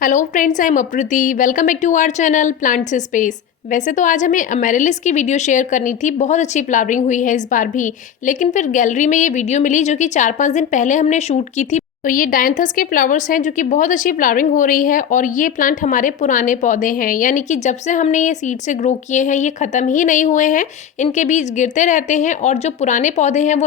Hello friends, I am Apruti. Welcome back to our channel plants space. वैसे तो आज हमें अमेरिलिस की वीडियो शेयर करनी थी, बहुत अच्छी फ्लावरिंग हुई है इस बार भी। लेकिन फिर गैलरी में ये वीडियो मिली जो कि 4-5 दिन पहले हमने शूट की थी। तो ये डायंथस के फ्लावर्स हैं जो कि बहुत अच्छी फ्लावरिंग हो रही है। और ये प्लांट हमारे पुराने पौधे हैं, यानी कि जब से हमने ये सीड से ग्रो किए हैं ये ख़त्म ही नहीं हुए हैं। इनके बीज गिरते रहते हैं और जो पुराने पौधे हैं वो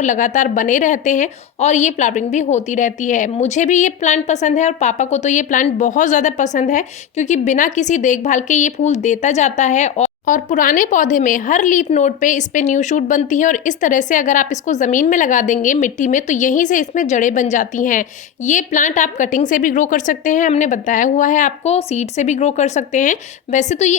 लगातार बने रहते हैं और ये फ्लावरिंग भी होती रहती है। मुझे भी ये प्लांट पसंद है और पापा को तो ये प्लांट बहुत ज़्यादा पसंद है, क्योंकि बिना किसी देखभाल के ये फूल देता जाता है। और पुराने पौधे में हर लीफ नोड पे इस पे न्यू शूट बनती है। और इस तरह से अगर आप इसको ज़मीन में लगा देंगे मिट्टी में, तो यहीं से इसमें जड़ें बन जाती हैं। ये प्लांट आप कटिंग से भी ग्रो कर सकते हैं, हमने बताया हुआ है आपको, सीड से भी ग्रो कर सकते हैं। वैसे तो ये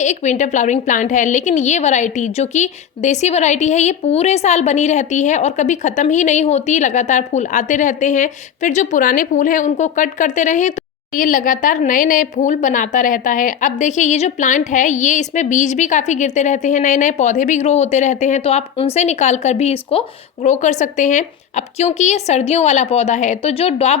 एक विंटर फ्लावरिंग प्लांट है, लेकिन ये वैरायटी जो कि देसी वैरायटी है ये पूरे साल बनी रहती है और कभी ख़त्म ही नहीं होती, लगातार फूल आते रहते हैं। फिर जो पुराने फूल हैं उनको कट करते रहें तो ये लगातार नए नए फूल बनाता रहता है। अब देखिए ये जो प्लांट है ये, इसमें बीज भी काफ़ी गिरते रहते हैं, नए नए पौधे भी ग्रो होते रहते हैं, तो आप उनसे निकाल कर भी इसको ग्रो कर सकते हैं। अब क्योंकि ये सर्दियों वाला पौधा है तो जो ड्वार्फ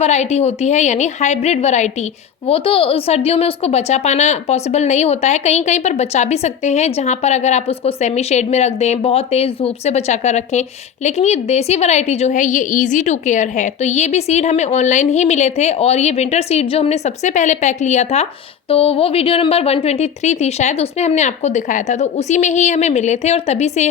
वैरायटी होती है यानी हाइब्रिड वैरायटी, वो तो सर्दियों में उसको बचा पाना पॉसिबल नहीं होता है। कहीं कहीं पर बचा भी सकते हैं, जहाँ पर अगर आप उसको सेमी शेड में रख दें, बहुत तेज़ धूप से बचा कर रखें। लेकिन ये देसी वैरायटी जो है ये ईजी टू केयर है। तो ये भी सीड हमें ऑनलाइन ही मिले थे और ये विंटर सीड जो हमने सबसे पहले पैक लिया था, तो वो वीडियो नंबर 123 थी शायद, उसमें हमने आपको दिखाया था। तो उसी में ही हमें मिले थे और तभी से ये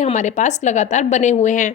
हमारे पास लगातार बने हुए हैं।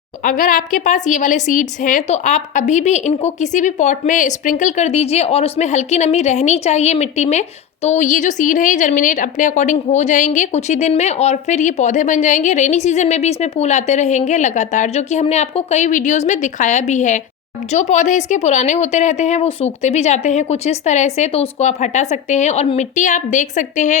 तो अगर आपके पास ये वाले सीड्स हैं तो आप अभी भी इनको किसी भी पॉट में स्प्रिंकल कर दीजिए और उसमें हल्की नमी रहनी चाहिए मिट्टी में। तो ये जो सीड है ये जर्मिनेट अपने अकॉर्डिंग हो जाएंगे कुछ ही दिन में और फिर ये पौधे बन जाएंगे। रेनी सीजन में भी इसमें फूल आते रहेंगे लगातार, जो कि हमने आपको कई वीडियोज़ में दिखाया भी है। अब जो पौधे इसके पुराने होते रहते हैं वो सूखते भी जाते हैं कुछ इस तरह से, तो उसको आप हटा सकते हैं। और मिट्टी आप देख सकते हैं,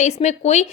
इसमें कोई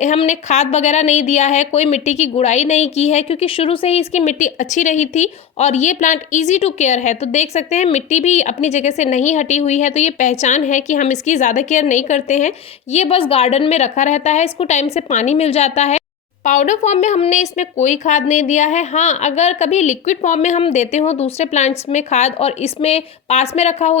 हमने खाद वगैरह नहीं दिया है, कोई मिट्टी की गुड़ाई नहीं की है, क्योंकि शुरू से ही इसकी मिट्टी अच्छी रही थी और ये प्लांट इजी टू केयर है। तो देख सकते हैं मिट्टी भी अपनी जगह से नहीं हटी हुई है, तो ये पहचान है कि हम इसकी ज़्यादा केयर नहीं करते हैं। ये बस गार्डन में रखा रहता है, इसको टाइम से पानी मिल जाता है। पाउडर फॉर्म में हमने इसमें कोई खाद नहीं दिया है। हाँ, अगर कभी लिक्विड फॉर्म में हम देते हो दूसरे प्लांट्स में खाद और इसमें पास में रखा हो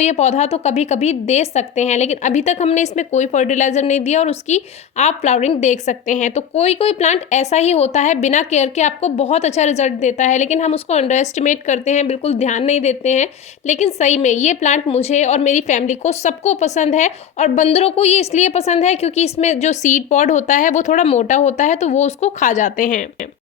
ये पौधा, तो कभी कभी दे सकते हैं, लेकिन अभी तक हमने इसमें कोई फर्टिलाइज़र नहीं दिया और उसकी आप फ्लावरिंग देख सकते हैं। तो कोई कोई प्लांट ऐसा ही होता है, बिना केयर के आपको बहुत अच्छा रिजल्ट देता है, लेकिन हम उसको अंडर एस्टिमेट करते हैं, बिल्कुल ध्यान नहीं देते हैं। लेकिन सही में ये प्लांट मुझे और मेरी फैमिली को सबको पसंद है। और बंदरों को ये इसलिए पसंद है क्योंकि इसमें जो सीड पॉड होता है वो थोड़ा मोटा होता है, तो वो उसको खा जाते हैं।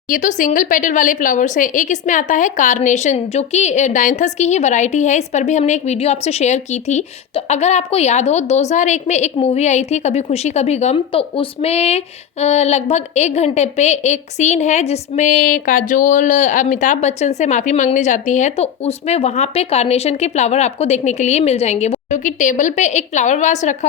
ये तो सिंगल पेटल वाले फ्लावर्स हैं। एक इसमें आता है कार्नेशन, जो कि डायंथस की ही वैरायटी है। इस पर भी हमने एक वीडियो आपसे शेयर की थी। तो अगर आपको याद हो, 2001 में एक मूवी आई थी कभी खुशी कभी गम, तो उसमें लगभग 1 घंटे पे एक सीन है जिसमें काजोल अमिताभ बच्चन से माफ़ी मांगने जाती है। तो उसमें वहाँ पे कार्नेशन के फ्लावर आपको देखने के लिए मिल जाएंगे, जो कि टेबल पे एक फ्लावर वास रखा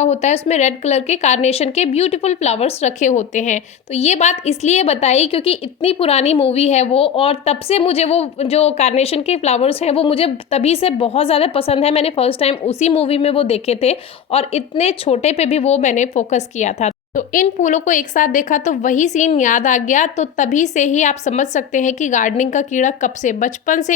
होता है, उसमें रेड कलर के कार्नेशन के ब्यूटीफुल फ्लावर्स रखे होते हैं। तो ये बात इसलिए बताई क्योंकि इतनी पुरानी मूवी है वो, और तब से मुझे वो जो कार्नेशन के फ्लावर्स हैं वो मुझे तभी से बहुत ज़्यादा पसंद है। मैंने फर्स्ट टाइम उसी मूवी में वो देखे थे और इतने छोटे पे भी वो मैंने फोकस किया था। तो इन फूलों को एक साथ देखा तो वही सीन याद आ गया। तो तभी से ही आप समझ सकते हैं कि गार्डनिंग का कीड़ा कब से, बचपन से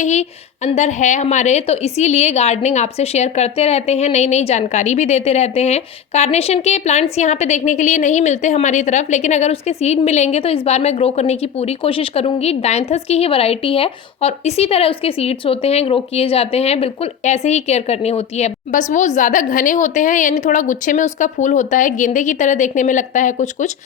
ही अंदर है हमारे। तो इसीलिए गार्डनिंग आपसे शेयर करते रहते हैं, नई नई जानकारी भी देते रहते हैं। कार्नेशन के प्लांट्स यहाँ पे देखने के लिए नहीं मिलते हमारी तरफ, लेकिन अगर उसके सीड मिलेंगे तो इस बार मैं ग्रो करने की पूरी कोशिश करूँगी। डायंथस की ही वैरायटी है और इसी तरह उसके सीड्स होते हैं, ग्रो किए जाते हैं, बिल्कुल ऐसे ही केयर करनी होती है। बस वो ज़्यादा घने होते हैं, यानी थोड़ा गुच्छे में उसका फूल होता है, गेंदे की तरह देखने में लगता है कुछ कुछ।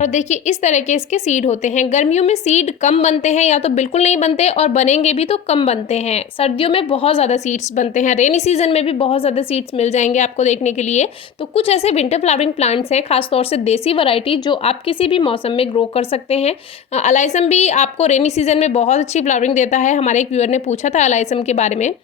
और देखिए इस तरह के इसके सीड होते हैं। गर्मियों में सीड कम बनते हैं या तो बिल्कुल नहीं बनते, और बनेंगे भी तो कम बनते हैं। सर्दियों में बहुत ज़्यादा सीड्स बनते हैं, रेनी सीजन में भी बहुत ज़्यादा सीड्स मिल जाएंगे आपको देखने के लिए। तो कुछ ऐसे विंटर फ्लावरिंग प्लांट्स हैं, खासतौर से देसी वैरायटी, जो आप किसी भी मौसम में ग्रो कर सकते हैं। अलाइसम भी आपको रेनी सीजन में बहुत अच्छी फ्लावरिंग देता है। हमारे एक व्यूअर ने पूछा था अलाइसम के बारे में।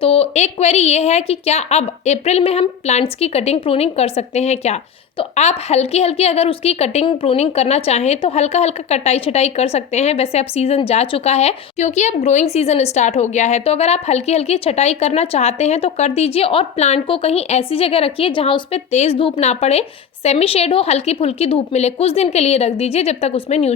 तो एक क्वेरी ये है कि क्या अब अप्रैल में हम प्लांट्स की कटिंग प्रूनिंग कर सकते हैं क्या? तो आप हल्की हल्की अगर उसकी कटिंग प्रूनिंग करना चाहें तो हल्का हल्का कटाई छटाई कर सकते हैं। वैसे अब सीज़न जा चुका है क्योंकि अब ग्रोइंग सीज़न स्टार्ट हो गया है। तो अगर आप हल्की हल्की छटाई करना चाहते हैं तो कर दीजिए, और प्लांट को कहीं ऐसी जगह रखिए जहां उस पर तेज़ धूप ना पड़े, सेमी शेड हो, हल्की फुल्की धूप मिले। कुछ दिन के लिए रख दीजिए जब तक उसमें न्यू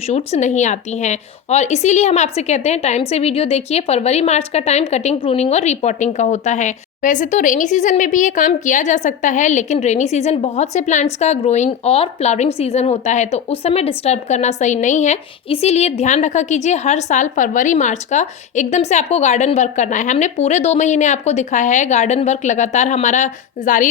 शूट्स नहीं आती हैं। और इसीलिए हम आपसे कहते हैं टाइम से वीडियो देखिए। फरवरी मार्च का टाइम कटिंग प्रूनिंग और रिपोर्टिंग का होता है। वैसे तो रेनी सीजन में भी ये काम किया जा सकता है, लेकिन रेनी सीजन बहुत से प्लांट्स का ग्रोइंग और फ्लावरिंग सीजन होता है, तो उस समय डिस्टर्ब करना सही नहीं है। इसीलिए ध्यान रखा कीजिए, हर साल फरवरी मार्च का एकदम से आपको गार्डन वर्क करना है। हमने पूरे 2 महीने आपको दिखाया है, गार्डन वर्क लगातार हमारा जारी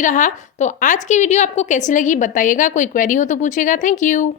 रहा। तो आज की वीडियो आपको कैसी लगी बताइएगा, कोई क्वेरी हो तो पूछेगा। Thank you.